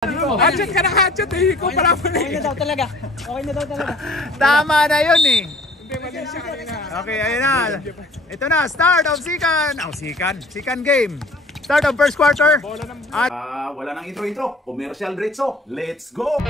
Hatchet ka ng hatchet eh. Ikaw pala pala eh. Okay na daw talaga. Okay na daw talaga. Tama na yun eh. Hindi, mali siya kanina. Okay, ayun na. Ito na, start of second game. Start of first quarter. At wala nang intro-intro. Commercial diretso. Let's go!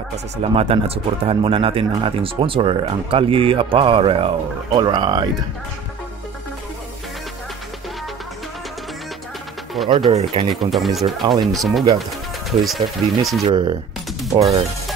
At pasasalamatan at suportahan muna natin ang ating sponsor, ang Kalye Apparel. Alright. For order, kindly contact Mr. Allen Sumugat, who is FB Messenger, or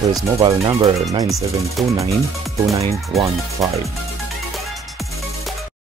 his mobile number 9729-2915.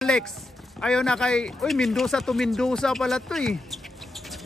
Alex, ayaw na kay... Uy, Mendoza to Mendoza pala to eh.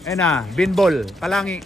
Ayun na, Binbol, Kalangi.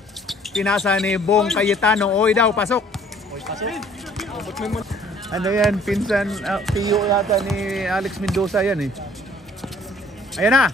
Pinasa ni Bong Cayetano. Oy daw, pasok. Oy, pasok. Ano yan, pinsan, piyo yata ni Alex Mendoza yan eh. Ayan na.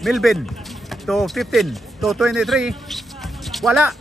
Milvin to 15 to 23. Wala.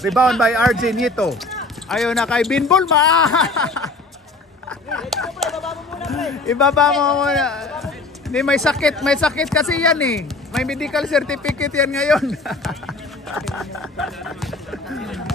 Rebound by RJ Nieto. Ayaw na kay Binbol. Ibaba mo muna. Hindi, may sakit kasi yan eh. May medical certificate yan ngayon.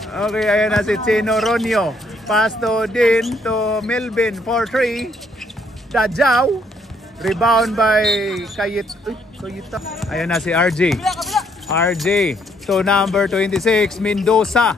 Okay, ayan na si Chino Ronio. Pass to Din to Melvin for 3. Dajaw. Rebound by Kayita. Ayan na si RJ. RJ to number 26, Mendoza.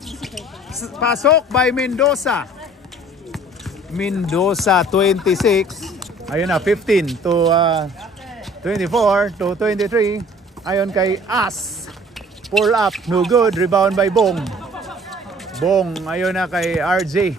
Pasok by Mendoza. Mendoza 26. Ayun na, 15 to 24 to 23. Ayon kay As. Pull up, no good. Rebound by Bong. Bong, ayun na kay RJ.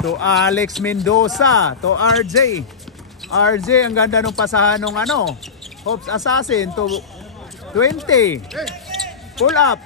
To Alex Mendoza, to RJ. RJ, ang ganda nung pasahan nung ano, Hopes Assassin to 20. Pull up,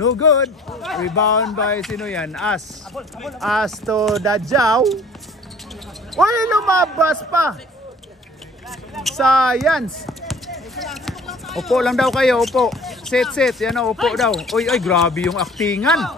no good. Rebound by sino yan? As. As to Dajaw. Uy, lumabas pa. Science. Upo lang daw kayo, upo. Set. Yan o, upo daw. Uy, grabe yung aktingan.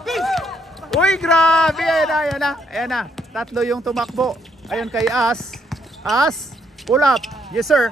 Uy, grabe. Ayan na. Tatlo yung tumakbo. Ayun kay As. As, pull up. Yes, sir.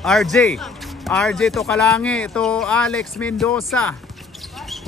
RJ to Kalangi. To Alex Mendoza.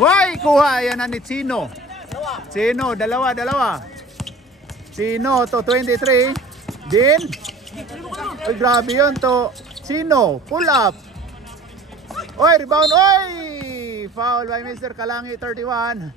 Hoy, kuha. Ayan na ni Chino. Chino, dalawa. Chino to 23. Din. Uy, grabe yun to Chino. Pull up. Oy, rebound. Oy! Foul by Mr. Kalangi, 31.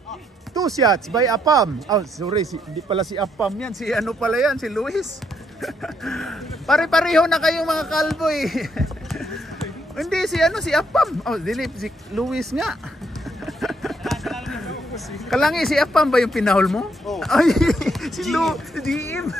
2 shots by Apam. Oh, sorry, hindi pala si Apam yan. Si ano pala yan? Si Luis. Pare-pareho na kayong mga kalbo eh. Hindi, si Apam. Oh, dilip, si Luis nga. Kalangi, si Apam ba yung pinahol mo? Oh. Ay, si GM.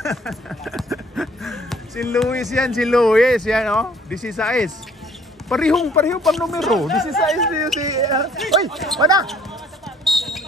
Si Luis yan, yan oh. 16. Parehong pang numero. 16 si Uy, wala.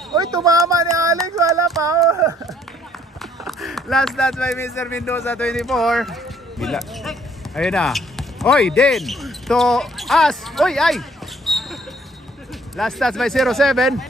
Uy, tumama ni Alex, wala pa. Last shot by Mr. Mendoza, 24. Bila. Ayun na. Uy, Din to As. Uy, ay. Last shot by 07.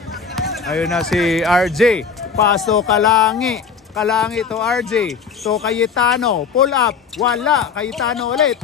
Ayun na si RJ. Pass to Kalangi. Kalangi to RJ. To Cayetano. Pull up. Wala. Cayetano ulit.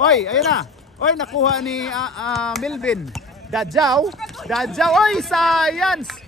Uy, ayun na. Uy, nakuha ni Melvin. Dajaw. Uy, science.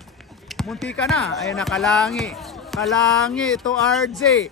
Munti ka na. Ayun na, Kalangi. Kalangi to RJ.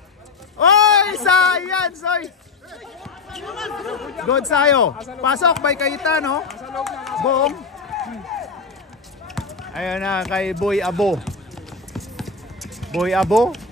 Uy, science. Uy. Good sayo. Pasok by Cayetano. Bong. Ayun na kay Boy Abo.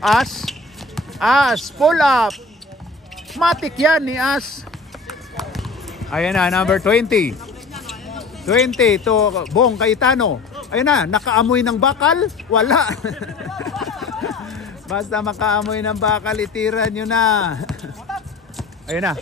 As. Pull up. Matik yan ni As. Ayun na, number 20. 20 to Bong Cayetano. Ayun na, nakaamoy ng bakal? Wala. Basta makaamoy ng bakal, itira nyo na. Ayun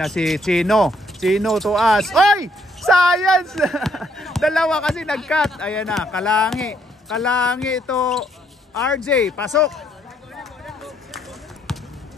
na si Chino. Chino to As. Oy! Science! Dalawa kasi nag-cut. Ayun na, Kalangi to RJ. Pasok.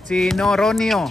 Chino Ronio.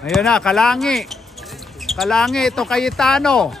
Ayun na, Kalangi to Cayetano.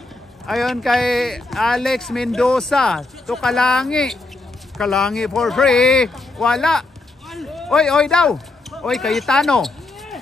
Ayon kay Alex Mendoza. To Kalangi. Kalangi for free. Wala. Oy daw. Oy, Cayetano.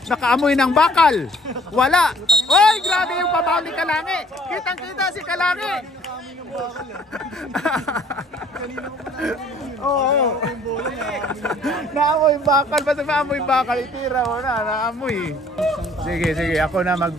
Nakaamoy ng bakal. Wala. Oy, grabe yung pabaw ni Kalangi. Kitang-kita si Kalangi. Oo. Naamoy bakal. Basta maamoy bakal. Itira mo na. Naamoy. Sige. Ako na mag...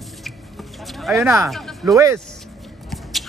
Ayun na. Luis.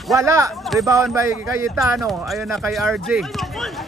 Wala. Rebound by Cayetano. Ayun na kay RJ.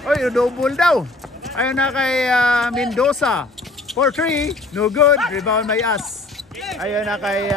Oy, double daw. Ayun na kay Mendoza. 4-3. No good. Rebound by As. Ayun na kay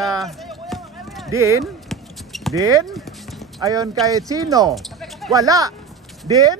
Din. Ayun kay Chino. Wala. Din.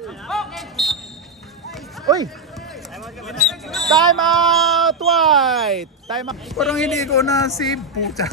Uy. Time out, White. Time out. Parang hindi ko na save, puta.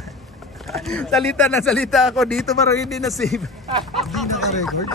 Salita ako dito, parang hindi na save. Hindi naka-record.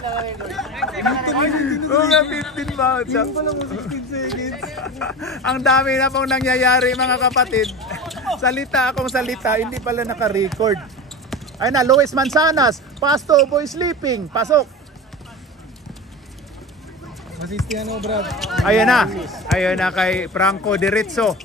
Oo nga, 15 bounce. Yung pala mo 16 seconds. Ang dami na pong nangyayari, mga kapatid. Salita akong salita, hindi pala naka-record. Ayun na, Luis Manzanas. Pass to Boy Sleeping. Pasok. Masistihan mo, Brad. Ayun na kay Franco Diretso.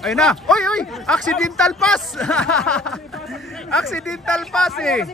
Ayun na. Oy, accidental pass. Accidental pass eh.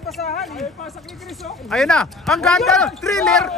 Ayun na. Ang ganda. Thriller.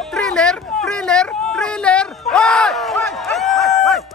Oy!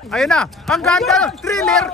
Ayun na. Ang ganda. Thriller.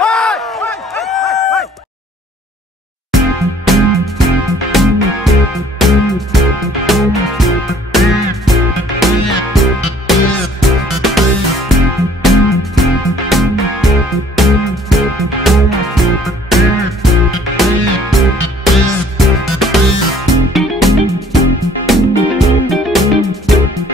Oy! Oy!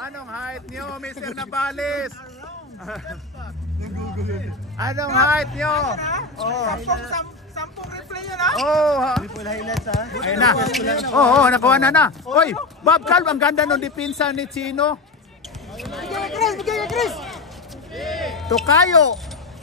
Anong height nyo, Mr. Nabales? Anong height nyo? Sampung replay yun, ha? Triple highlights, ha? Ayun na. Nakuha na. Oy, Bob Calv, ang ganda ng depensa ni Chino. Chris! Tokayo.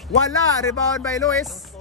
Wala. Rebound by Luis.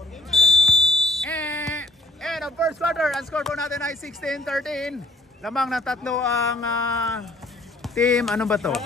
And ang first quarter, ang score po natin ay 16-13. Lamang na tatlo ang team. Ano ba to?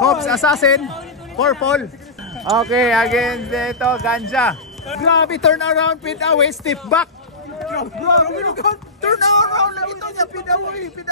Hobbs Assassin. Purple. Okay, again dito, Ganja. Grabe, turn around, pit away, step back. Turn around lang ito niya, pit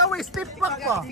away, step back pa.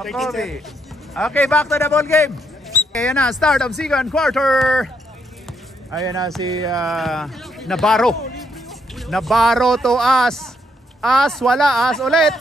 Okay. Okay, back to the ball game. Ayan na, start of second quarter. Ayan na si Navarro to As. Wala, As ulit.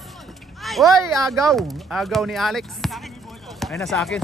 Uy, agaw ni Alex. Ayan na sa akin.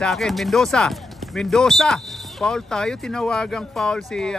Mendoza. Foul tayo, tinawagang foul si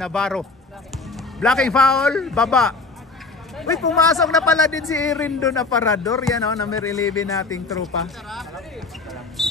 Navarro. Blocking foul, baba. Uy, pumasok na pala din si Rindon Aparador. Yan na may 11 nating tropa.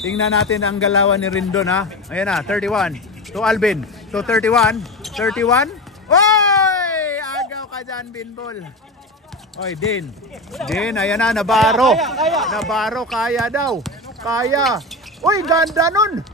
Tingnan natin ang galawan ni Rindon, ha. Ayan na, 31. To Alvin. To 31. Oy! Agaw ka dyan, Binbol. Oy, Din, ayan na, Navarro. Navarro, kaya daw. Kaya. Uy, ganda nun.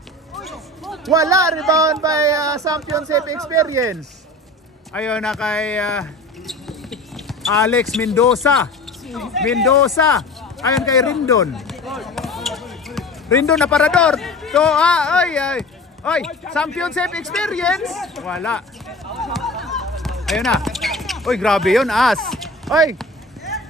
Wala, rebound by championship experience. Ayun na kay Alex Mendoza. Ayun kay Rindon Aparador. So, oy, championship experience. Wala. Ayun na. Uy, grabe yun, As. Oy.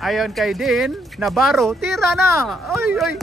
Ayun kay Din Navarro. Tira na. Oy.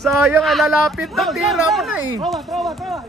Sayang, lalapit na. Tira mo na eh. Trawa.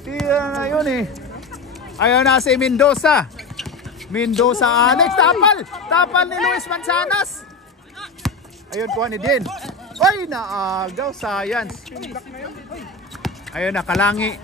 Tira na yun eh. Ayun na si Mendoza, Alex. Tapal ni Luis Manzanas. Ayun, kuha ni Din. Oy, naagaw. Science. Ayun na, Kalangi.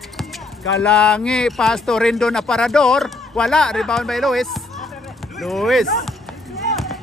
Pass to Rindon Aparador. Wala. Rebound by Luis.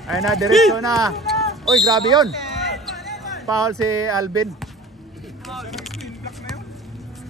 Ayun na, diretso na. Oy, grabe yun. Foul si Alvin.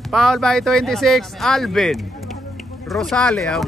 Foul by 26, Alvin Rosales.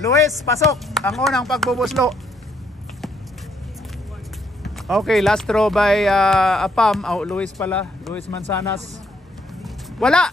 Luis, pasok. Ang unang pagbubuslo. Okay, last throw by Apam. Oh, Luis pala. Luis Manzanas. Wala!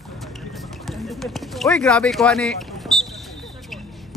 Uy, grabe kuha ni...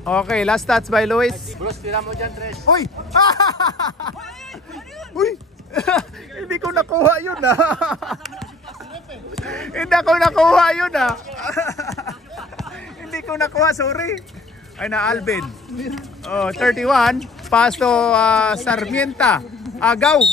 Okay, last touch by Luis. Bros, tira mo dyan, Tres. Uy! Uy! Hindi ko nakuha yun Hindi ko nakuha yun Hindi ko nakuha, sorry. Ay na, Alvin. Oh, 31. Pass to Sarmienta. Agaw.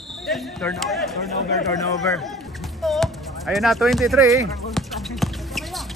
Turnover. Ayun na, 23.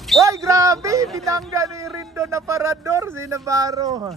Uy, grabe! Binangga ni Rindon na parador si Navarro.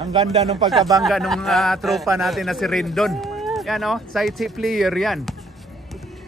Ang ganda ng pagkabangga ng tropa natin na si Rindon. Yan o, side seat player yan.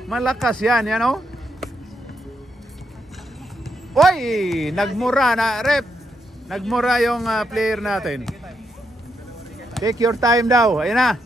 Malakas yan, yan o. Uy, nagmura na, rep. Nagmura yung player natin. Take your time daw. Ayun na.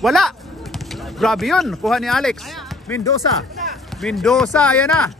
Wala. Grabe yun. Kuha ni Alex. Mendoza. Ayan na.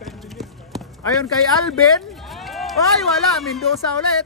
Ayun kay Alvin. Ay, wala. Mendoza ulit.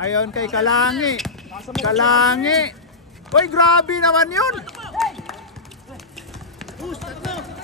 Ayun kay Kalangi. Uy, grabe naman yun.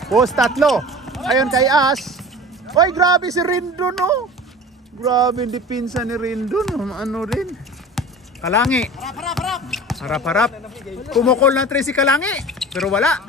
Post tatlo. Ayun kay As. Uy, grabe si Rindon, oh. Grabe yung dipinsa ni Rindon. Ano rin? Kalangi. Harap. Kumukol na 3 si Kalangi. Pero wala.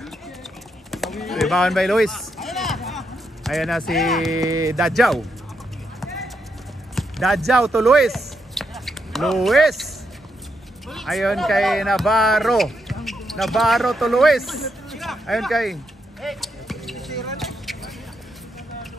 Rebound by Luis. Ayan na si Dadjaw. Dadjaw to Luis. Ayun kay Navarro. To Luis. Ayun kay...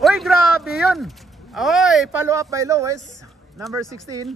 Uy, grabe yun. Oy, follow up by Luis. Number 16.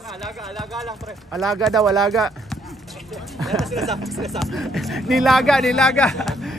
Alaga lang, pre. Alaga daw, alaga.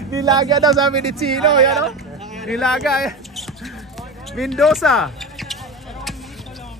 Nilaga daw sabi ni Chino. Yan, oh. Nilaga.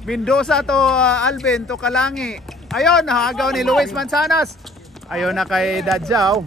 Mendoza to Alvin, to Kalangi. Ayun, nahagaw ni Luis Manzanas. Ayun na kay Dadjaw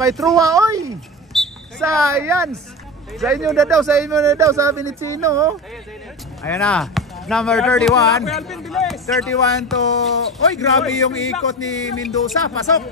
kay Trua. Oy! Science! Sa inyo na daw, sabi ni Chino. Oh. Ayun na. Number 31. 31 to... Oy, grabe yung ikot ni Mendoza. Pasok.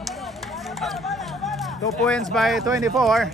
2 points by 24.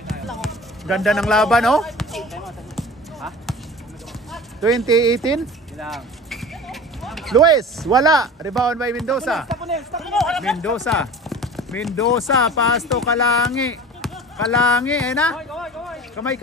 Ganda ng laban, oh. 2018. Luis, wala. Rebound by Mendoza. Mendoza, pass to Kalangi. Ayun na. Kamay.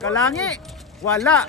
Kalangi. Wala.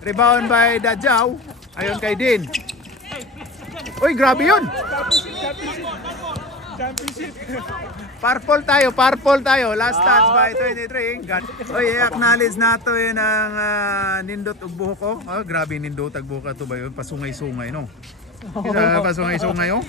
Rebound by Dadjaw. Ayun kay Din. Uy, grabe yun. Purple tayo. Last touch by 23. Uy, i-acknowledge nato yun ang nindot ug buhok ko. Oh, grabe nindot ug buhok to ba yun? Pasungay-sungay, no? Pasungay-sungay, oh.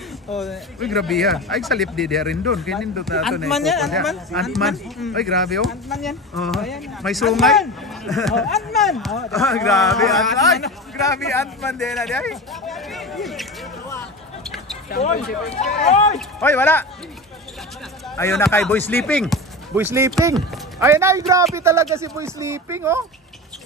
Uy, grabe yan. Ay, salip di rin doon. Kaya nindot nato na Antman. Uy, grabe, oh. Antman yan. May sungay. Antman. Grabe, Antman. Grabe, Antman din na di. Hoy, wala. Ayun na kay Boy Sleeping. Ayun na, grabe talaga si Boy Sleeping, oh.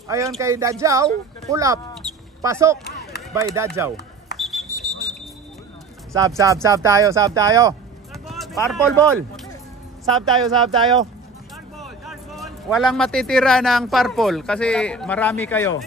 Ayun kay Dadjaw. Pull up. Pasok by Dadjaw. Sab tayo. Purple ball. Sab tayo. Walang matitira ng purple kasi marami kayo.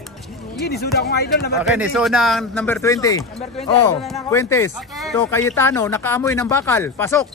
Nisuda kong idol. Okay, nisuda ang number 20. Oh, Fuentes. To Cayetano, nakaamoy ng bakal. Pasok.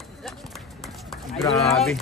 Grabe.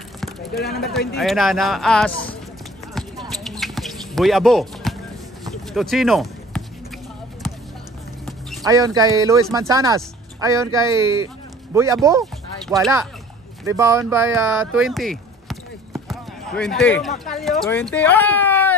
Ayun na, As. Boy Abo. To Chino. Ayun kay Luis Manzanas. Ayun kay Boy Abo. Wala. Rebound by 20. 20. Oy!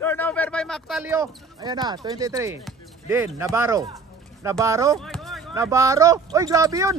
Turnover by Mactalio. Ayan na, 23. Din, Navarro. Oy, grabe yun.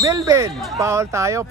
Melvin. Foul tayo.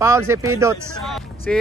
Foul si Pidots. Si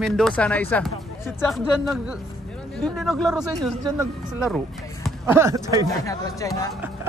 Mendoza na isa. Si Chuck dyan hindi naglaro sa inyo. Dyan naglaro. China.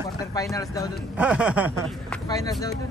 Quarterfinals daw dun.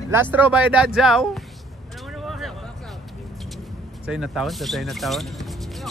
Last throw by Dadjaw. Sa Chinatown.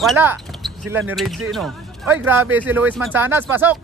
Wala. Sila ni Reggie, no? Oy, grabe si Luis Manzanas. Pasok.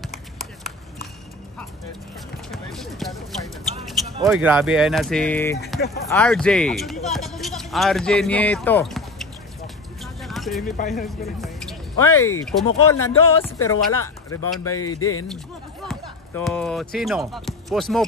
Oy, grabe. Ayan na si RJ. RJ Nieto. Semi-finals ko rin. Oy, pumukol ng dos pero wala. Rebound by Din. To Chino. Post mo.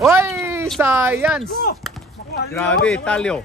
Oy, science. Grabe, Talyo.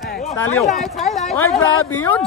Oy, grabe yun.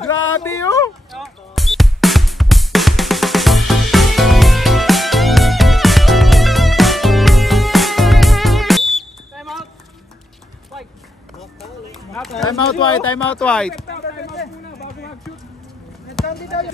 Grabe yun. Time out White.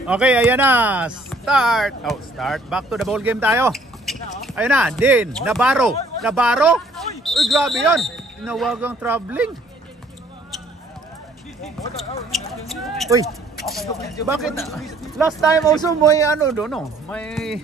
Okay, ayan na. Start. Back to the ball game tayo. Ayan na, Din, Navarro. Uy, grabe yun. Nawagang traveling. Uy, bakit? Last time also may ano doon, no? May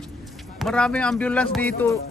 maraming ambulance dito.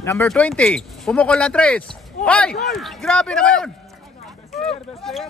Number 20, pumukol ng tres. Uy, grabe naman yun.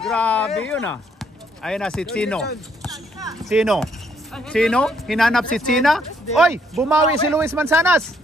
Grabe yun ah. Ayan na si Chino. Hinanap si China. Oy, bumawi si Luis Manzanas.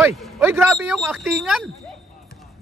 Oy, grabe yung aktingan.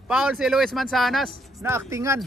Foul si Luis Manzanas. Naaktingan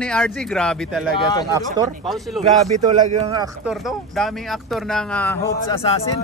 ni RG. Grabe talaga tong actor. Grabe talaga ang actor to. Daming actor ng Hopes Assassin.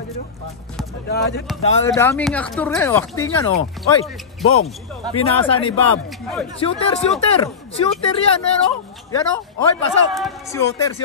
Daming actor ngayon. Aktingan oh. Oy, Bong. Pinasa ni Bob. Shooter yan. Yan o. Oy, pasok. Shooter.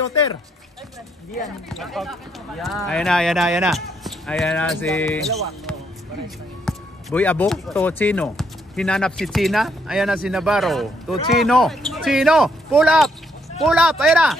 Ayan na. Ayan na si Boy Abo to Chino. Hinanap si China. Ayan na si Navarro to Chino. Pull up. Ayan na.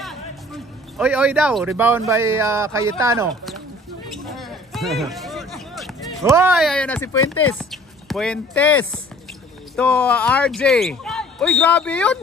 Oy daw. Rebound by Cayetano. Oy, ayan na si Fuentes to RJ. Uy, grabe yun.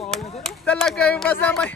Talaga yung masama.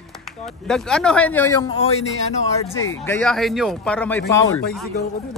Anohin nyo yung oy ni RJ. Gayahin nyo para may foul.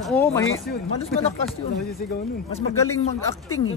Oo, mas malakas yun. Mas magaling mag-acting.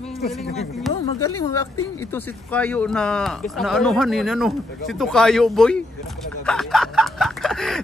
Magaling mag-acting. Ito si Tukayo na anuhan eh. Si Tukayo boy.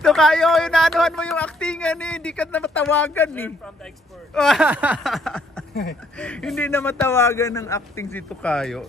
Tukayo, yung naanuhan mo yung actingan eh. Hindi ka na matawagan eh. Hindi na matawagan ng acting si Tukayo.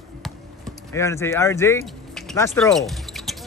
Ayan si RJ. Last throw.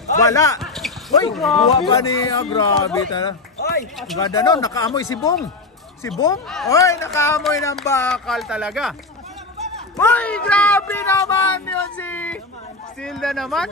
Wala. Uy, buwa pa niya. Grabe talaga. Ganda nun, nakaamoy si Bong. Uy, nakaamoy ng bakal talaga. Uy, grabe naman yun si Silda naman.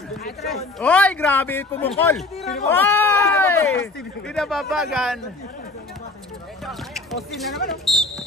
Uy, grabe pumukol. Uy, pinababagan.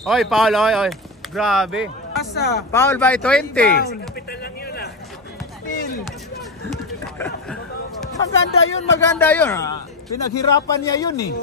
Uy, foul, oy. Grabe. Foul by 20. Maganda yun. Pinaghirapan niya yun eh.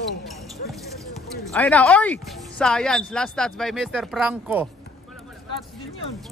Ayun na, oy! Science, last touch by Mr. Franco.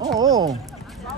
Oo.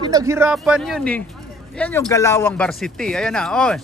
Pinaghirapan yun eh. Yan yung galawang varsity. Ayan na,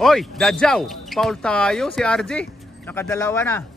oy, Dajaw. Foul tayo si RJ. Nakadalawa na.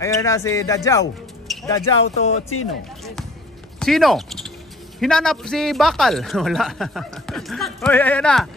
Ayun na si Dajaw to Chino. Hinanap si Bakal. Wala. Oy, ayan na.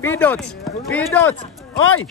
Pidots. Oy!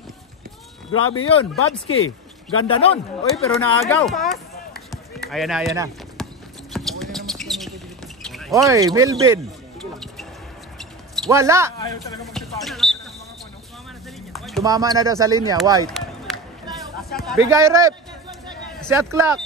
Grabe yun. Babski. Ganda nun. Oy, pero naagaw. Ayan na. Oy, Melvin. Wala. Tumama na daw sa linya. White. Bigay rep. Shot clock.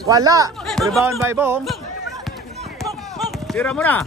Wala. Rebound by Bong. Tira mo na.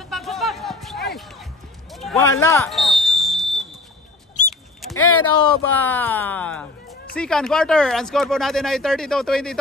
Wala. And over. Second quarter. Ang score po natin ay 32-22.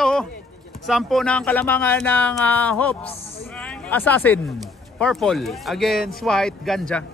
10 na ang kalamangan ng Hopes Assassin. Purple against White Ganja.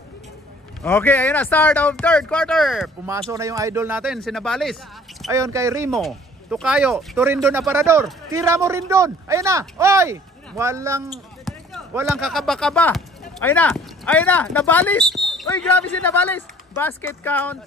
Okay, ayun na. Start of third quarter. Pumasok na yung idol natin, si Navales. Ayun kay Rimo. Tukayo, to Rindon Aparador. Tira mo Rindon. Ayun na. Oy! Walang kakaba-kaba. Ayun na. Navales. Oy, grabe si Navales. Basket count.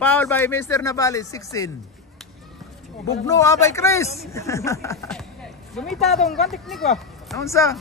Foul by Mr. Navales, 16. Bugno by Chris. Gumita tong teknik ba? Noon sa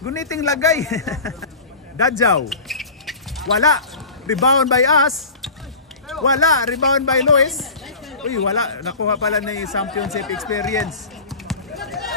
guniting lagay. Dajaw. Wala. Rebound by us. Wala. Rebound by Luis. Uy, wala. Nakuha pala na yung championship experience.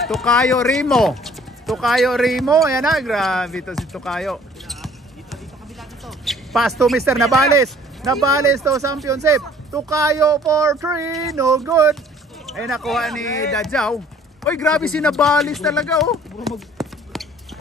Tokayo Rimo. Tokayo Rimo. Ayan na. Grabe to si Tokayo. Pass to Mr. Nabales. Nabales to championship. Tokayo for 3. No good. Ay nakuha ni Dadjaw. Uy, grabe si Nabales talaga oh.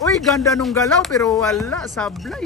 Uy, ganda nung galaw pero wala, sablay.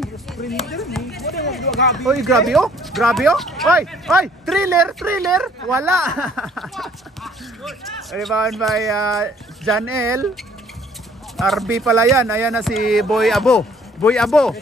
Uy, grabe oh. Grabe oh. Uy, thriller. Wala. Rebound by Janel. RB pala yan. Ayan na si Boy Abo. Boy Abo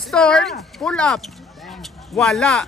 Storm. Pull up. Wala.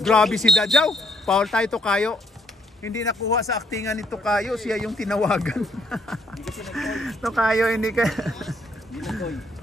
Grabe si Dadjaw. Foul tayo Tokayo. Hindi nakuha sa aktingan ni Tokayo. Siya yung tinawagan. Tokayo hindi ka...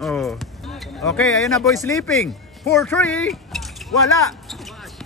Oh. Okay, ayun na boy sleeping. 4-3. Wala.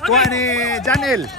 Kuha ni Janel.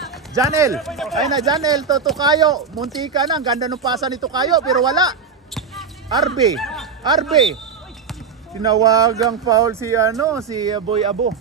Ayun na Janel to Tokayo. Muntika na. Ang ganda ng pasa ni Tokayo pero wala. RB. Tinawagang foul si Boy Abo.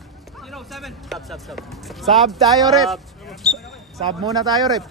Sub tayo rep. Sub muna tayo rep.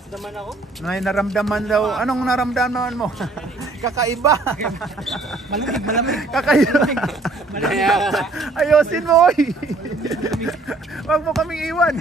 May naramdaman daw. Anong naramdaman mo? Kakaiba. Malamig. Kakaiba. Ayosin mo oy. Wag mo kaming iwan.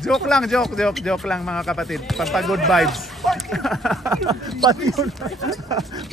Joke lang mga kapatid. Pampagod vibes.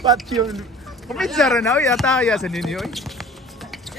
Pat yun. Kuminsara na oy, ataya sa ninyo oy.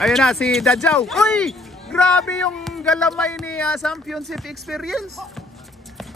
Ayun na si Dadjaw. Uy! Grabe yung galamay ni championship experience.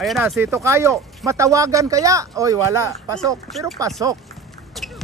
Ayun na si Tokayo. Matawagan kaya? Oy, wala. Pasok. Pero pasok.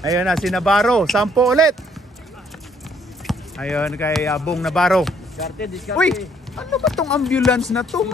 Ayun na si Navarro. 10 ulit. Ayun kay Abong Navarro. Uy! Ano ba tong ambulance na to?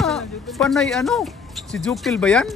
Panay ano? Si Jupil ba yan?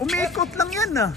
Umiikot lang yan ah.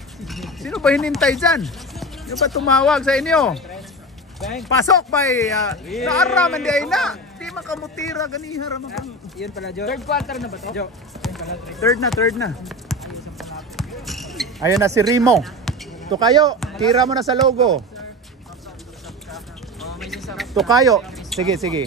Sino ba hinintay dyan? Sino ba tumawag sa inyo? Pasok ba naaraman di ay na. Di makamutira ganihara. Yan pala, Jo. Third quarter na ba to? Jo. Third na. Ayun na si Rimo. Tokayo, tira mo na sa logo. Tokayo. Sige.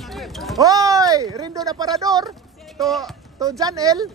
Hoy! Rindo na parador. To Janel.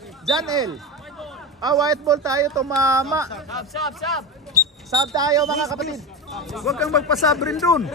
White ball tayo tumama. Sab tayo mga kapatid. Huwag kang magpasab rin dun.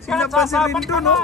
Sinapansin rin dun no?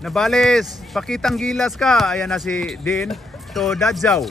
Nabales, pakitang gilas ka. Ayan na si Din. To Dadjaw,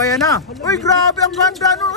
ayan na. Uy, grabe ang ganda nun.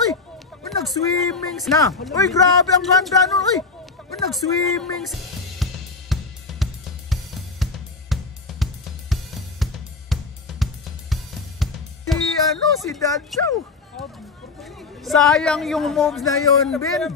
Uy, nag-swimming na. Uy, grabe ang ganda nun. Uy, nag-swimming. Si Dadjaw. Sayang yung moves na yun, Ben.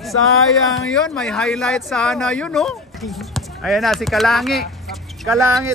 Sayang yun. May highlight sana yun, no? Ayan na si Kalangi.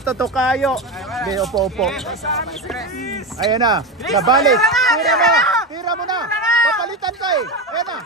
To Tokayo. Okay, opo. Ayan na. Nabalik. Tira mo na. Papalitan ka eh. Ayan na.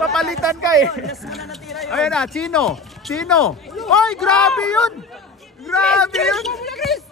Papalitan ka eh. Ayan na. Chino. Oy, grabe yun.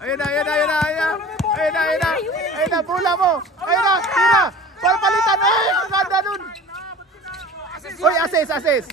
Ayan na. Pula mo. Ayan na. Tira. Papalitan. Ay, ang ganda nun. Oy, assess.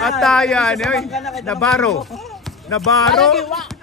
Atayan, oy. Navarro.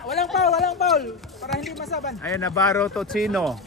Walang foul. Para hindi masaban. Ayan, Navarro to Chino.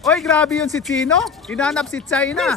Oy, grabe yun si Chino. Hinanap si China.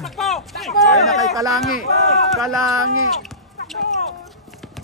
Ayan na kay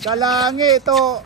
Kalangi to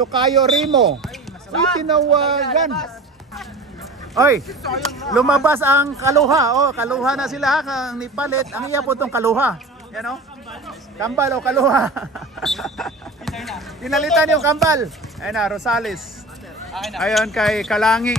Tokayo Rimo. Uy, tinawagan. Oy, lumabas ang Kaluha. Oh, Kaluha na sila kang nipalit. Ang iya po tong Kaluha. Yan oh. Kambal o Kaluha. Pinalitan yung Kambal. Ayun na, Rosales. Ayun kay Kalangi.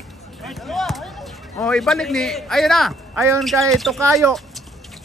Oh, ibalik ni. Ayun na. Ayun kay Tokayo.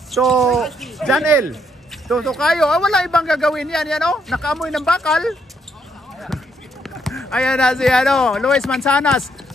So, Janel. So, Tokayo. Wala ibang gagawin yan. Yan oh. Nakaamoy ng bakal. Ayun na si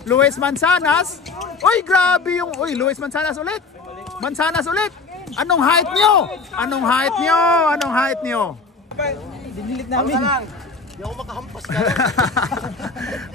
Luis Manzanas. Uy, grabe yung... Uy, Luis Manzanas ulit. Anong height nyo? Dinilit namin. Hindi ako makahampas ka.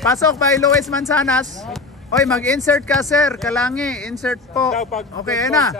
Pasok by Luis Manzanas. Oy, mag-insert ka sir. Kalangi, insert po. Okay, ayun na.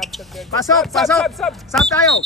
Pasok. Sub tayo.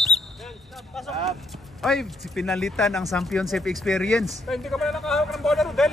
Ay, pinalitan ang championship experience. Hindi ka pala nakahawak ng bola, Rodel.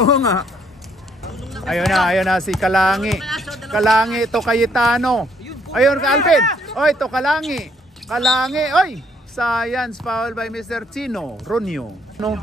Oo nga. Ayun na si Kalangi. Kalangi to Cayetano. Ayun ka Alvin. Oy, to Kalangi. Kalangi, oy. Science foul by Mr. Chino Ronio. No.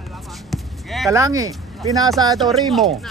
Kalangi. Pinasa ito Rimo.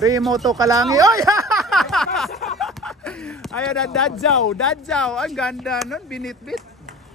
Rimo to Kalangi. Oy! Ayun na Dadjaw. Ang ganda nun, binitbit.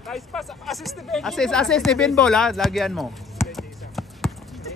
Nice pass. Assist ni Ben. Assist ni Binbol ha, lagyan mo.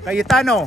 Cayetano.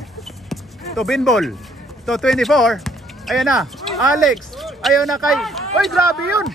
To Binbol. To 24. Ayan na. Alex. Ayun na kay. Oy, grabe yun.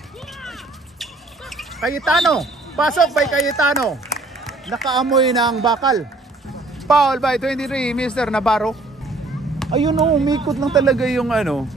Cayetano. Pasok by Cayetano. Nakaamoy ng bakal. Foul by 23, Mr. Navarro. Ayun o, umikot lang talaga yung ano.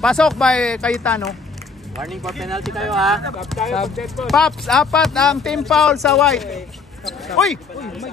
Pasok by Cayetano. Warning for penalty tayo ha. Pops, 4 ang team foul sa white. Uy,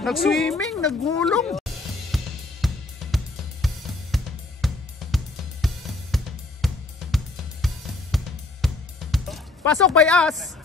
nag-swimming, naggulong. Pasok by As.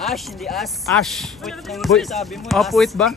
Ash, hindi as. Ash. Wait lang Boy, sabi mo. puwit ba?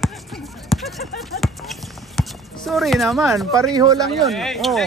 Sorry naman, pariho lang yun. Oh.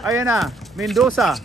Ayan na, Mendoza.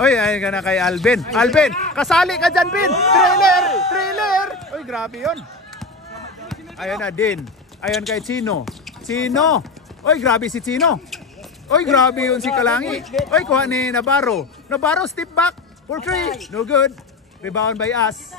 Oy, ayun ka na kay Alvin. Alvin, kasali ka dyan, Vin. Trailer. Oy, grabe yun. Ayan na, Din. Ayan kay Chino. Oy, grabe si Chino. Oy, grabe yun si Kalangi. Oy, kuha ni Navarro. Navarro, step back for 3. No good. Rebound by As.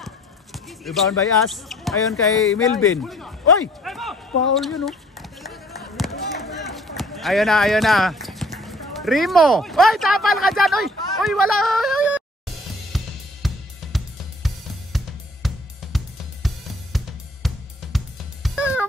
Ayon kay Melvin. Oy! Foul yun oh. Ayun na. Rimo! Oy! Tapal ka dyan! Oy! Wala! Oy!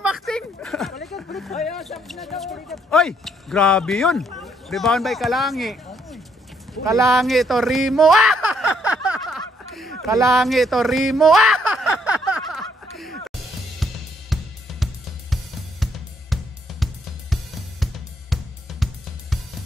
Makting! Oy! Grabe yun! Rebound by Kalangi. Kalangi to Rimo. Kalangi to Rimo.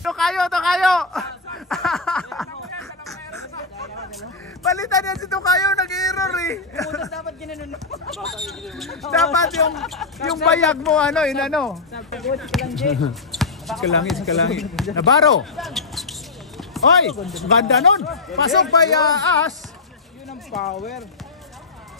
To kayo. Palitan yan si Tukayo, nag-error eh. Dapat ginanon. Dapat yung bayag mo inano. Kalangi. Navarro. Oy, ganda nun. Pasok by As. Yun ang power.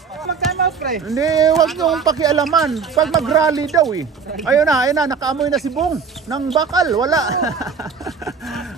Mag-time out, pre. Hindi, wag niyong pakialaman. Pag mag-rally daw eh. Ayun na, nakaamoy na si Bong ng bakal, wala.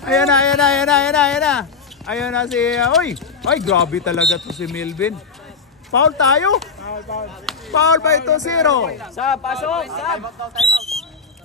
Ayun na. Ayun na si, oy, grabe talaga to si Melvin. Foul tayo. Foul by 2-0. Sab, pasok. Sab.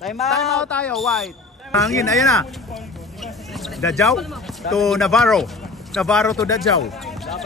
Time out. Tayo, white. Hangin, ayun na. Dadjaw to Navarro. Navarro to Dadjaw.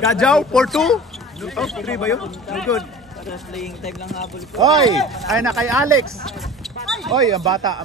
Dadjaw for 2. Oh, 3 ba yun? Good. Playing time lang habol ko. Oy, ayun na kay Alex. Oy, ang bata.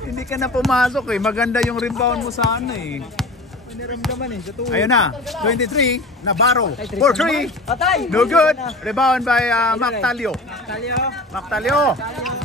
Hindi ka na pumasok eh. Maganda yung rebound mo sana eh. Piniramdaman eh. Ayun na, 23, Navarro. 4-3. Atay! No good. Rebound by Mactalio.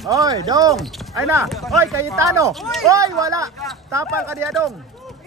Oy, Dong. Ayun na. Oy, Cayetano. Oy, wala. Tapal ka diya, Dong.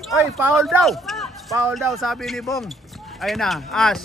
Oy, foul daw, sabi ni Bong. Ayun na, Ash.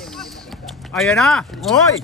Ayun na. Oy.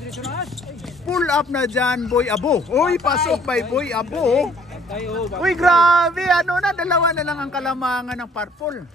Pull up na dyan, Boy Abo. Oy, pasok by Boy Abo. Uy, grabe. Dalawa na lang ang kalamangan ng purple.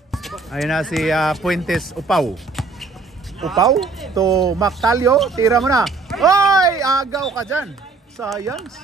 Ayun na si Puentes Upaw to Mactalio. Tira mo na. Oy, agaw ka dyan. Science.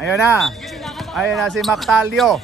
Ayun na si Mactalio.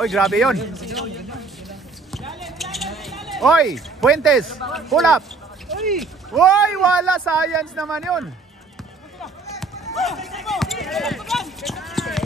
Oy, grabe yun. Oy, Puentes, pull up. Oy, wala. Science naman yun.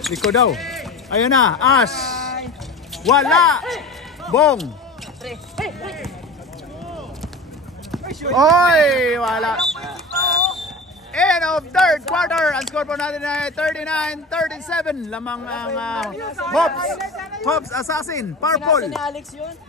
Iko daw. Ayun na, Ash. Wala. Bong. Oy, wala. End of third quarter. Ang score po natin ay 39-37. Lamang ang Hobbs Assassin, Purple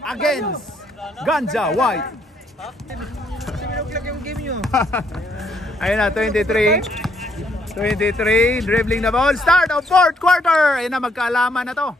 against Ganja White. Ayun na, 23, dribbling na ball. Start of fourth quarter. Ayun na, magkaalaman na to.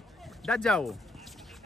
Dadjaw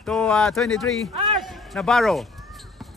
to 23, Navarro.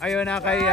Ayun na kay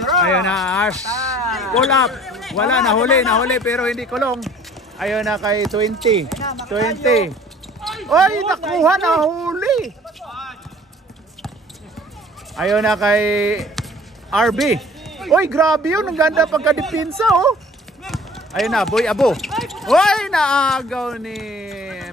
ayun na Ash. Pull up. Wala, nahuli pero hindi kulong. Ayun na kay 20. Oy, nakuha, nahuli. Ayun na kay RB. Oy, grabe yun. Ang ganda pagka-depensa, oh. Ayun na, Boy Abo. Oy, naagaw ni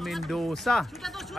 Mendoza.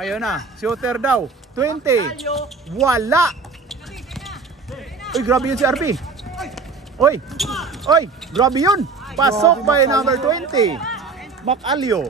Ayun na, shooter daw. 20. Wala. Oy, grabe yun si RB. Oy, grabe yun. Pasok by number 20. Macalio.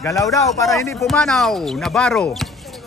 Galaw daw para hindi pumanaw.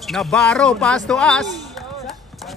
Navarro pass to us.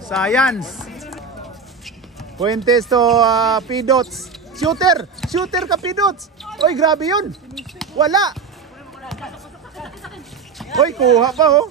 Science. Puentes to Pidots. Shooter ka Pidots. Oy, grabe yun. Wala. Oy, kuha pa oh.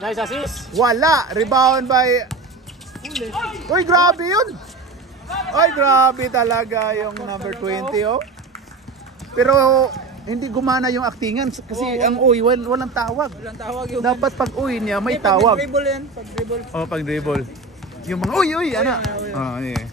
Nice assist. Wala. Rebound by... Uy, grabe yun. Ay, grabe talaga yung number 20, oh. Pero hindi gumana yung actingan kasi ang uy, walang tawag. Walang tawag yung... Dapat pag uy niya, may tawag. Pag dribble yan. Pag dribble. Oh, pag dribble. Yung mga uy, ano? Oh, yeah.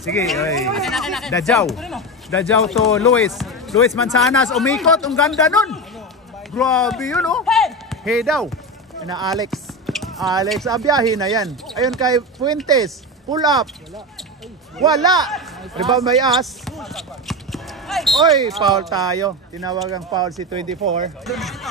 Sige, oy. Dajaw to Luis. Luis Manzanas, umikot. Ang ganda nun. Grabe yun, oh. Hey daw. Na Alex Abiyahe na yan. Ayun kay Fuentes. Pull up. Wala. Rebound by us. Oy, foul tayo. Tinawag ang foul si 24.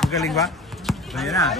Magaling ba? Ayun na.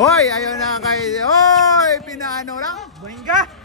Oy, ayun na kay... Oy, pinaano lang.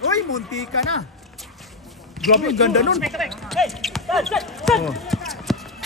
Oy, munti ka na. Grabe, ganda nun. Oh.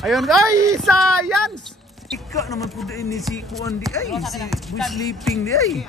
Ayun, ay, science! Ika naman po din ni si Kuan di ay, si Boy Sleeping di ay.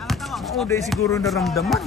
Oo, dahil siguro naramdaman.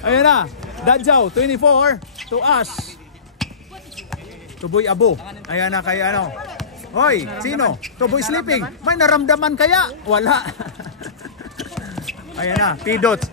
Ayun na, Dajaw, 24 to Ash. To Boy Abo. Ayan na kay ano. Hoy, sino? To Boy Sleeping. May naramdaman kaya? Wala. Ayan na, Pidots.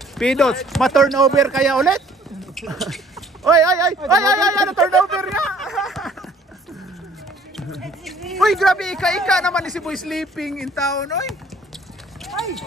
Ma-turnover kaya ulit? Oy, na-turnover nga. Uy, grabe, ika naman ni si Boy Sleeping in town, oy.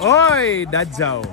Oy, Dajaw.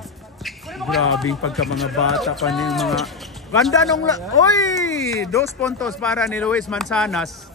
Grabe pagka mga bata pa ni mga... Ganda nung... Oy, 2 puntos para ni Luis Manzanas.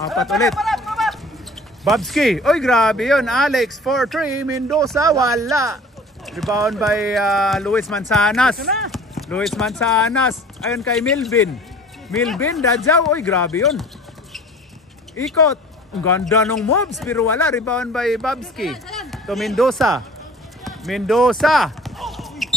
4 ulit. Babski. Oy, grabe yun. Alex, 4-3. Mendoza, wala. Rebound by Luis Manzanas. Ayun kay Milvin, Dajaw. Oy, grabe yun. Ikot. Ang ganda ng moves pero wala. Rebound by Babski. To Mendoza.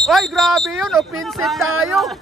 Ay, grabe yun. Offensive tayo.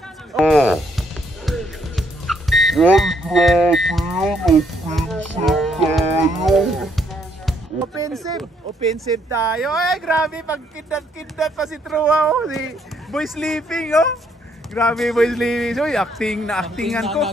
Offensive tayo. Ay, grabe. Pag kindat pa si Trua. Oh. Si Boy Sleeping. Oh. Grabe, Boy Sleeping. So, actingan ko.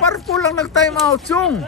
Parpo lang nag-time out, Chung.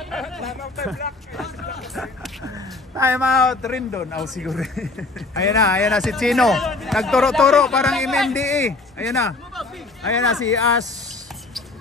Time out rin doon. Siguro. Ayan na si Chino. Nagturo-turo parang MMDA. Ayan na si Ash.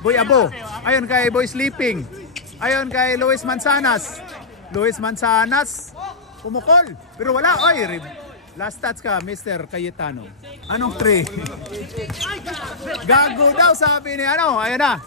Boy Abo. Ayun kay Boy Sleeping. Ayun kay Luis Manzanas. Pumukol. Pero wala. Oy, last touch ka, Mr. Cayetano. Anong 3? Gago daw sabi ni ano. Ayun na.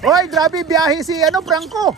Oy, grabe biyahe si Franco.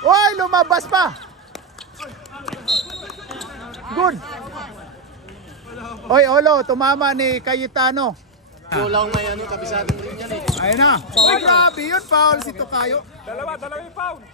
Oy, lumabas pa. Good. Oy, Olo, tumama ni Cayetano. Kulang na yan yung kabisado rin yan eh. Ayun na. Oy, grabe yun. Foul si Tokayo. Dalawa yung foul.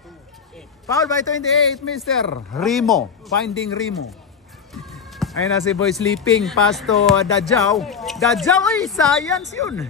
Foul by 28, Mr. Rimo. Finding Rimo. Ayun na si Boy Sleeping. Pass to Dajaw. Oy, science yun.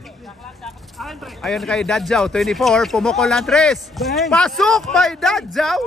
Ayun kay Dajaw, 24. Pumukol ng 3. Pasok by Dajaw.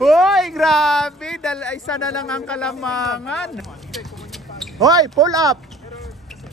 Hoy, grabe. Isa na lang ang kalamangan. Hoy, pull up.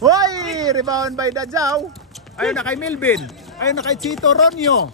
Hoy, rebound by Dajaw. Ayun na kay Milvin. Ayun na kay Chito Ronyo.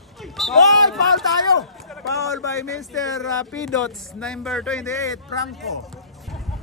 Hoy, foul tayo. Foul by Mr. Pidots, number 28, Franco.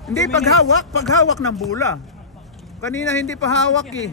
Hindi paghawak ng bola. Kanina hindi pa hawak eh.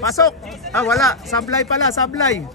Pasok. Wala. Sablay pala, sablay.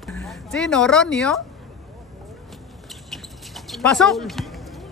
Sino? Ronyo? Pasok.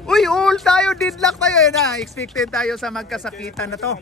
Uy, all tayo, deadlock tayo. Ayun na, expected tayo sa magkasakitan na to.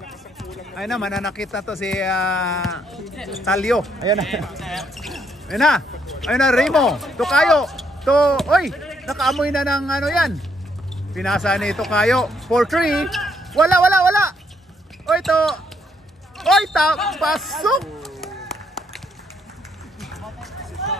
Ayun na, mananakit na to si Talyo. Ayun na. Ayun na. Ayun na, Remo. Tokayo. Oy, nakaamoy na ng ano yan. Pinasa ni Tokayo. 4-3. Wala. Oy, Oy, pasok.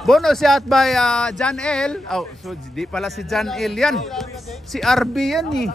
Bonus shot by John L. Oh, so di pala si John L yan. Si RB yan eh.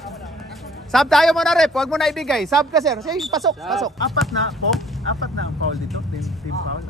Sub tayo muna, rep. Huwag mo na ibigay. Sub ka, sir. Sige, pasok. Apat na ang foul dito. Team foul.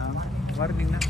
Warning na.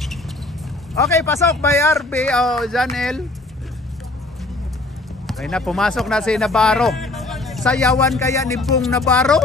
Okay, pasok by RB. Oh, John L. Okay na, pumasok na si Navarro. Sayawan kaya ni Bong Navarro?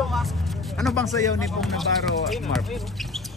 Ano bang sayaw ni Bong Navarro, Marv?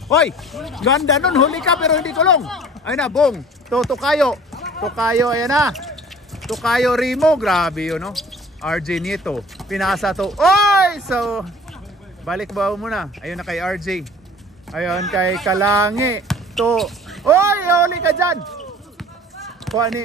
Hoy! Ganda nun, huli ka pero hindi kulong. Ayun na, Bong. Tokayo, ayan na. Tokayo Remo, grabe yun, no? RJ Nieto, pinasa to. Oy! So, balik ba muna? Ayun na kay RJ. Ayun kay Kalangi. Oy! Huli ka dyan! Kuha ni.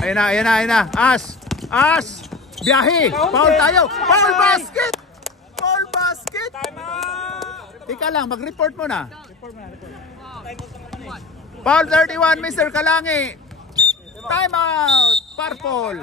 Ayun na. As! Biyahe! Foul tayo! Foul basket! Ika lang, mag-report mo na. Foul 31, Mr. Kalangi. Time out! Purple.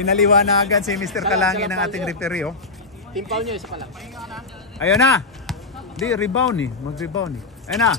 Pinaliwanagan si Mr. Kalangi ng ating referee. Oh. Team foul nyo, isa pa lang. Ayun na. Di, rebound eh. Mag-rebound eh. Ayun na.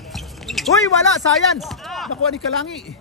Uy, wala! Science! Nakuha ni Kalangi.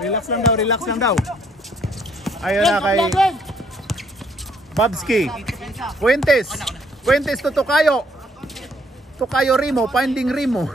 Relax lang daw. Ayun na kay Babski. Fuentes to Tokayo. Tokayo Remo, finding Remo.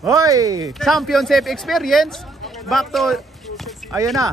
Hoy, championship experience. Back to, ayun na.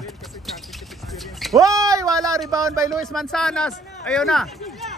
Hoy, wala, rebound by Luis Manzanas. Ayun na.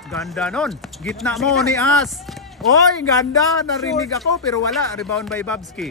Ganda nun. Gitna mo ni As. Hoy, ganda. Narinig ako pero wala. Rebound by Babski.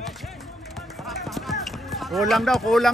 Kulang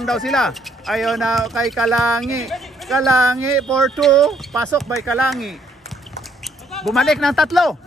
daw sila. Ayun na kay Kalangi. Kalangi 4-2. Pasok by Kalangi. Bumalik ng 3.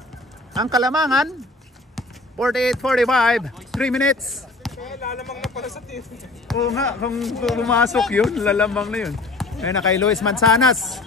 Ang Kalamangan 48-45, 3 minutes. Lalamang na pala sa team. Oo nga, kung pumasok yun, lalamang na yun. Ayun na kay Luis Manzanas.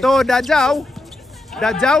To Dajaw.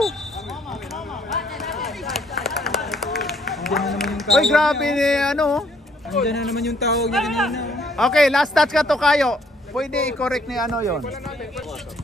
Uy, grabe ni ano. Andiyan na naman yung tawag niya kanina. Okay, last touch ka Tokayo. Pwede i-correct ni ano yon.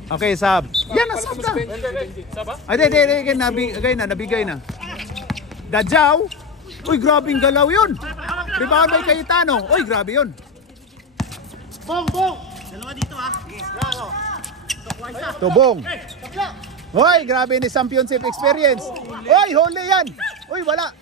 Okay, sub. Yan na, sub na. Ay, nabigay na. Dajaw. Uy, grabing galaw yun. Rebound by Cayetano. Uy, grabe yun. Bong! Dalawa dito To Bong. Uy, grabe ni championship experience. Uy, huli yan. Uy, wala.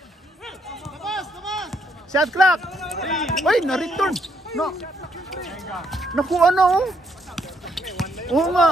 Shot clock. Uy, na-return. No. Naku, ano? Oo nga.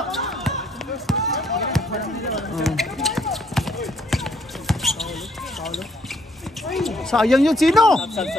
Sayang yun, sino? Sab.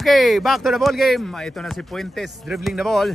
Okay, back to the ball game. Ito na si Fuentes, dribbling the ball.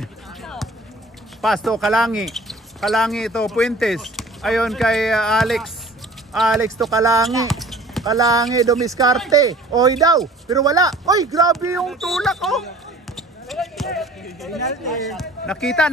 Pass to Kalangi. Kalangi ito, Fuentes. Ayon kay Alex. Alex to Kalangi. Kalangi, dumiskarte. Oy daw, pero wala. Oy, grabe yung tulak, oh. Nakita.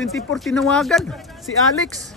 24 tinawagan si Alex.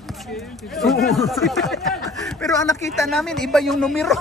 Pero ang nakita namin, iba yung numero.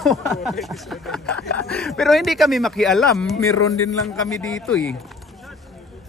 Pero hindi kami makialam. Meron din lang kami dito eh.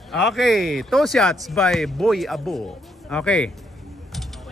Okay, 2 shots by Boy Abo. Okay.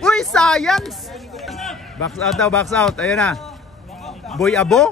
Uy, science! Box out. Ayun na. Boy Abo.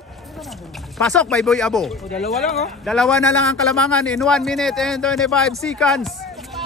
Pasok by Boy Abo. Dalawa lang, oh. Dalawa na lang ang Kalamangan in 1 minute and 25 seconds.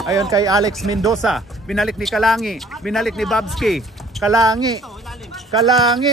Ayon kay Alex Mendoza. Binalik ni Kalangi. Binalik ni Babski. Kalangi,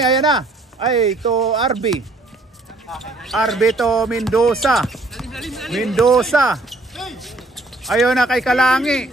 ayan na. Ay, to RB. RB to Mendoza. Ayun na kay Kalangi.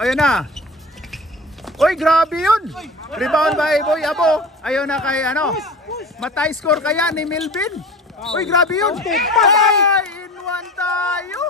Ayun na. Uy, grabe yun. Rebound by Boy Abo. Ayun na kay ano. Matay score kaya ni Melvin. Uy, grabe yun. Ay, in one tayo.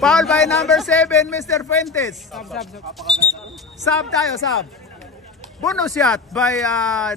Foul by number 7, Mr. Fuentes. Sub tayo. Bonus shot by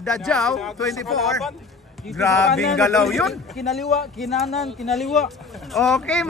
Dajaw, 24. Grabing galaw yun. Kinaliwa, kinanan, kinaliwa. Okay,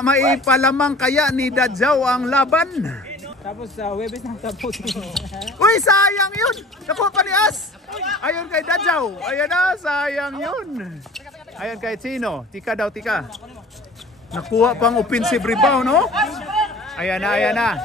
maipalamang kaya ni Dadjaw ang laban. Tapos sa Webes nang tapos. Uy, sayang yun. Nakuha pa ni As. Ayun kay Dadjaw. Ayan na, sayang yun. Ayun kay Chino. Tika daw, tika. Nakuha pang offensive rebound, no? Ayan na, ayan na.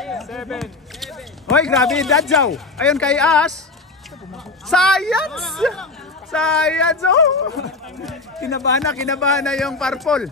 Uy, grabe, Dadjaw. Ayun kay As. Science! Science, oh! Kinabahan na yung purple.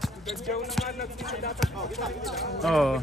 Oh.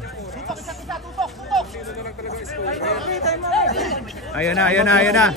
Ayan na, ayan na, ayan na.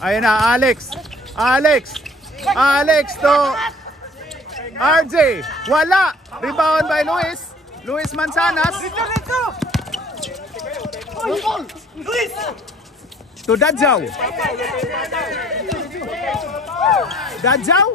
Ayan na, Alex. Alex to RJ. Wala. Rebound by Luis Manzanas. To Dadjaw. Dadjaw?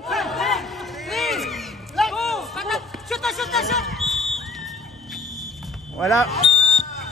Wala.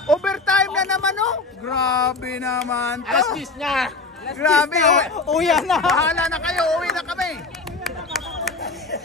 Overtime na naman, oh. Grabe naman to. Alas niya. Grabe, oh. Uya na. Bahala na kayo, uwi na kami.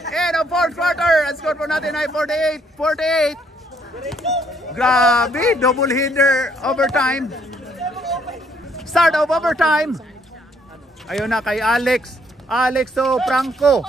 And the fourth quarter, ang score po natin ay 48. Grabe, double hitter overtime. Start of overtime. Ayun na kay Alex. Alex to Franco.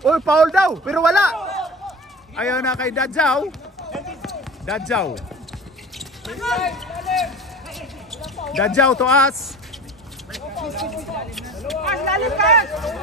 Uy, foul daw, pero wala. Ayun na kay Dadjaw. Dadjaw to As.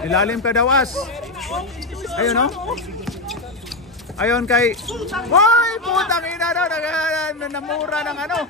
Ilalim ka daw, As. Ayun, no? Ayun kay... Hoy! Putang ina daw! Namura ng ano.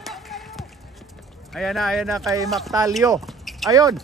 Ayan na kay Mactalio. Ayun.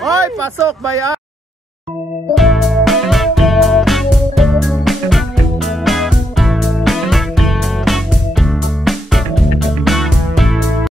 Hoy! Pasok by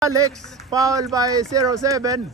Alex. Foul by 07.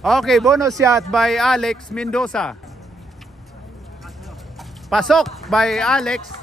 Okay, bonus shot by Alex Mendoza. Pasok by Alex.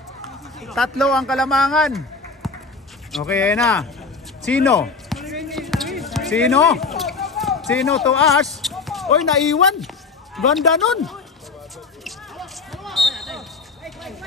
Tatlo ang kalamangan. Okay, ayan na. Sino to Ash. Oy, naiwan. Ganda nun.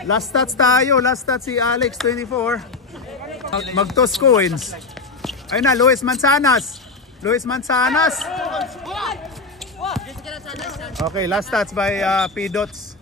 Last stats tayo. Last stats si Alex 24. Magtos coins. Ayun na, Luis Manzanas. Okay, last stats by P-Dots.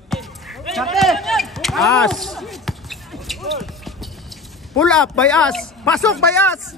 As. Pull up by As. Pasok by As.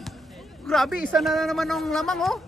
Grabe, isa na naman ng lamang, oh.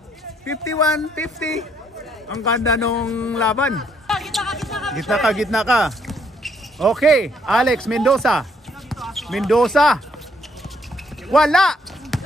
51-50. Ang ganda nung laban. Gitna ka. Okay, Alex Mendoza. Wala.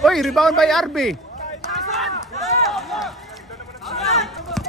Oy, rebound by RB.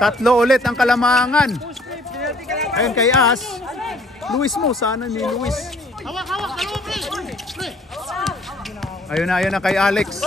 Tatlo ulit ang kalamangan. Ayun kay As. Luis mo, sana ni Luis. Hawak, dalawa pre. Ayun na kay Alex.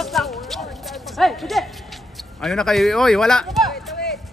Ayun na kay, oy, wala.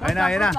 Ayun na.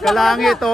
Kalangi to,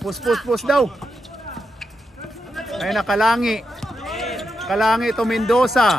pus daw. Ayun na, Kalangi to Mendoza,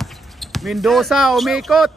umikot.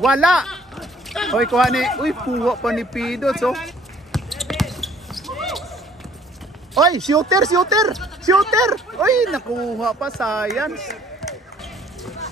Wala. Oy, kuha ni, puwa pa ni Pidots, oh. Oy, shooter. Oy, nakuha pa, science.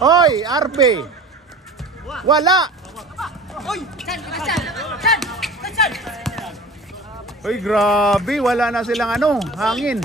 Oy, RB. Wala. Oy, grabe, wala na silang hangin.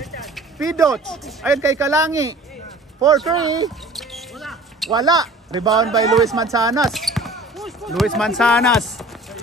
Pidots. Ayun kay Kalangi. 4-3. Wala. Rebound by Luis Manzanas.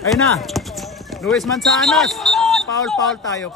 Ayun na. Luis Manzanas. Foul tayo.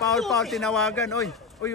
Foul tinawagan. Oy,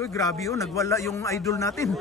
grabe yun. Nagwala yung idol natin.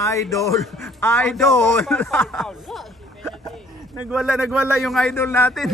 Idol. Nagwala yung idol natin.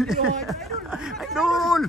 Idol.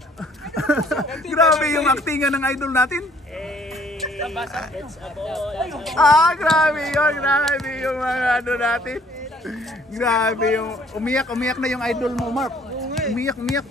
Grabe yung actingan ng idol natin. Grabe yung mga natin. Grabe yung umiyak na yung idol mo, Mark. umiyak.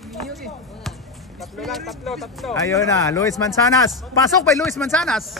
Tatlo. Ayun na, Luis Manzanas. Pasok kay Luis Manzanas.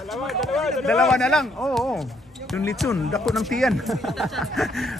Dalawa na lang. Oo. Yung litsun, dako ng tiyan.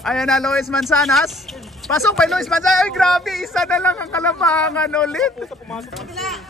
Ayun na, Luis Manzanas. Pasok kay Luis Manzanas. Ay, grabe, isa na lang ang kalamangan ulit.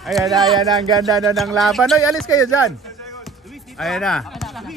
Ayan na, ang ganda na ng laban. Oy, alis kayo dyan. Ayan na.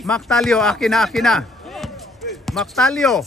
Mactalio, akin na. Mactalio.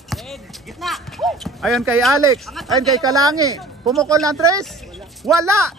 Ayun kay Alex. Ayun kay Kalangi. Pumukol ng tres. Wala.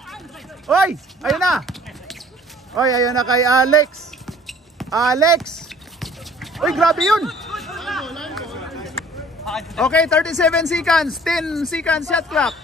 Oy, ayun na. Oy, ayun na kay Alex. Uy, grabe yun. Okay, 37 seconds. 10 seconds shot clock.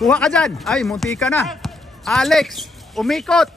Kuha ka dyan. Ay, munti ka na. Alex, umikot.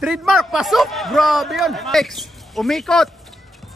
Trademark, pasok. Grabe yun. Alex, umikot.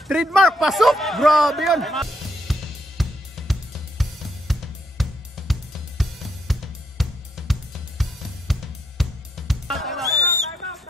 Trademark, pasok. Grabe yun.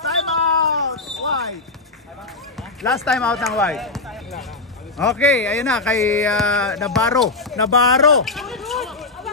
Time out. White. Last time out ng White. Okay, ayun na kay Navarro.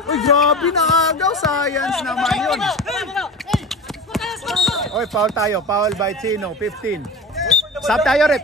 Uy, grabe na agaw. Science naman yun. Oy, foul tayo. Foul by Chino, 15. Sub tayo, rep.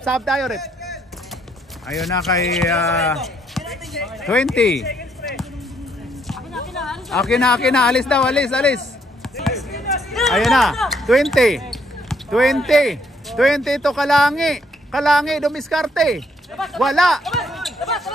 Ayun na kay 20. Akin na. Alis daw. Ayun na. 20 to Kalangi, dumiskarte. Wala.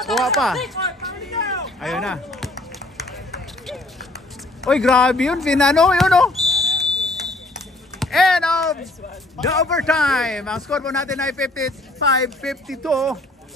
Kuha pa. Ayun na. Uy, grabe yun. Pinano yun, oh. End of the overtime. Ang score po natin ay 55-52.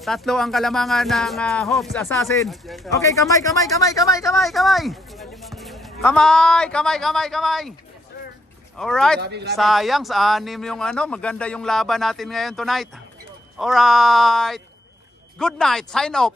Tatlo ang kalamangan ng Hopes Assassin. Okay, kamay. Alright, sayang sa 6 yung maganda yung laban natin ngayon tonight. Alright, good night, sign off.